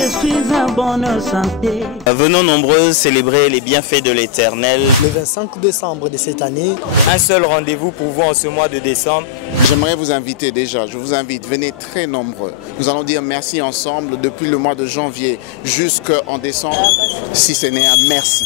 Je suis en bonne santé. Venons nombreux célébrer les bienfaits de l'Éternel. Le 25 décembre de cette année. Un seul rendez-vous pour vous en ce mois de décembre. J'aimerais vous inviter déjà, je vous invite, venez très nombreux. Nous allons dire merci ensemble depuis le mois de janvier jusqu'en décembre. Si ce n'est un merci,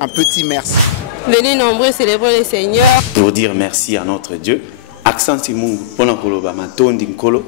un petit merci. Venez nombreux célébrer le Seigneur. Pour dire merci à notre Dieu. Accenti Mungu pona koloba matondi nkolo.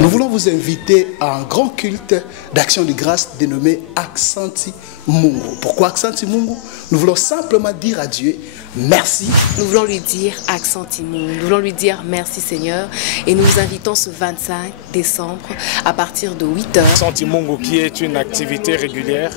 Nous voulons vous inviter à un grand culte d'action de grâce dénommé Accenti Mungu. Pourquoi Accenti Mungu? Nous voulons simplement dire à Dieu merci. Nous voulons lui dire Accenti Mungu. Nous voulons lui dire merci Seigneur. Et nous vous invitons ce 25 décembre à partir de 8h. Accenti Mungu qui est une activité régulière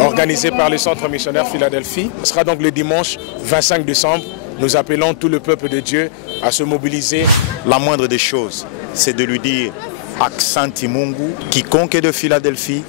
organisée par le Centre missionnaire Philadelphie. Ce sera donc le dimanche 25 décembre. Nous appelons tout le peuple de Dieu à se mobiliser. La moindre des choses, c'est de lui dire Accenti Mungu, quiconque est de Philadelphie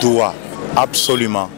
doit absolument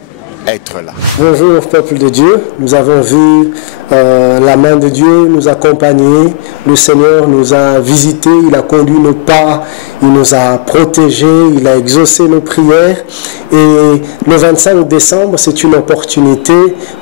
être là. Bonjour peuple de Dieu, nous avons vu la main de Dieu nous accompagner, le Seigneur nous a visités, il a conduit nos pas, il nous a protégés, il a exaucé nos prières et le 25 décembre c'est une opportunité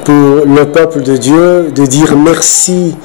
pour le peuple de Dieu de dire merci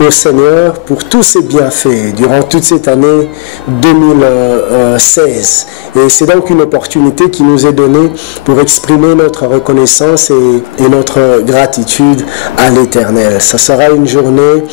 au Seigneur pour tous ses bienfaits durant toute cette année 2016. Et c'est donc une opportunité qui nous est donnée pour exprimer notre reconnaissance et notre gratitude à l'Éternel. Ça sera une journée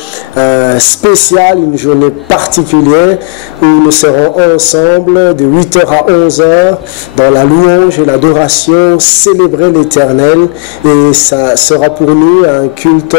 spéciale, une journée particulière où nous serons ensemble de 8h à 11h dans la louange et l'adoration, célébrer l'Éternel. Et ça sera pour nous un culte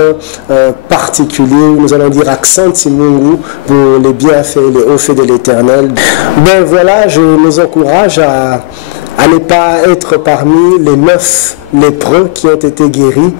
particulier où nous allons dire Accenti Mungu pour les bienfaits et les hauts faits de l'Éternel. Ben voilà, je nous encourage à ne pas être parmi les 9 lépreux qui ont été guéris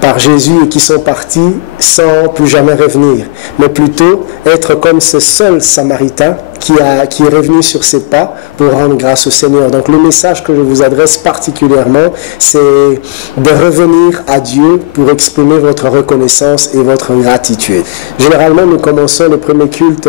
par Jésus et qui sont partis sans plus jamais revenir, mais plutôt être comme ce seul Samaritain qui est revenu sur ses pas pour rendre grâce au Seigneur. Donc le message que je vous adresse particulièrement, c'est de revenir à Dieu pour exprimer votre reconnaissance et votre gratitude. Généralement, nous commençons le premier culte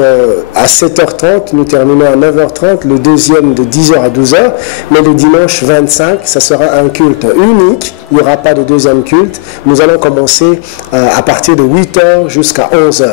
à 7h30, nous terminons à 9h30, le deuxième de 10h à 12h, mais le dimanche 25, ça sera un culte unique, il n'y aura pas de deuxième culte. Nous allons commencer à partir de 8h jusqu'à 11h.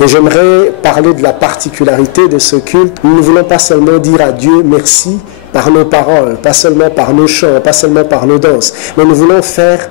Et j'aimerais parler de la particularité de ce culte. Nous ne voulons pas seulement dire à Dieu merci par nos paroles, pas seulement par nos chants, pas seulement par nos danses, mais nous voulons faire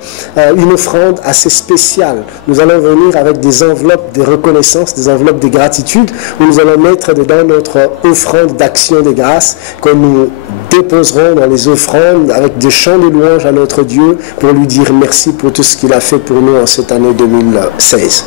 une offrande assez spéciale. Nous allons venir avec des enveloppes de reconnaissance, des enveloppes de gratitude, où nous allons mettre dedans notre offrande d'action de grâce que nous déposerons dans les offrandes avec des chants de louange à notre Dieu pour lui dire merci pour tout ce qu'il a fait pour nous en cette année 2016.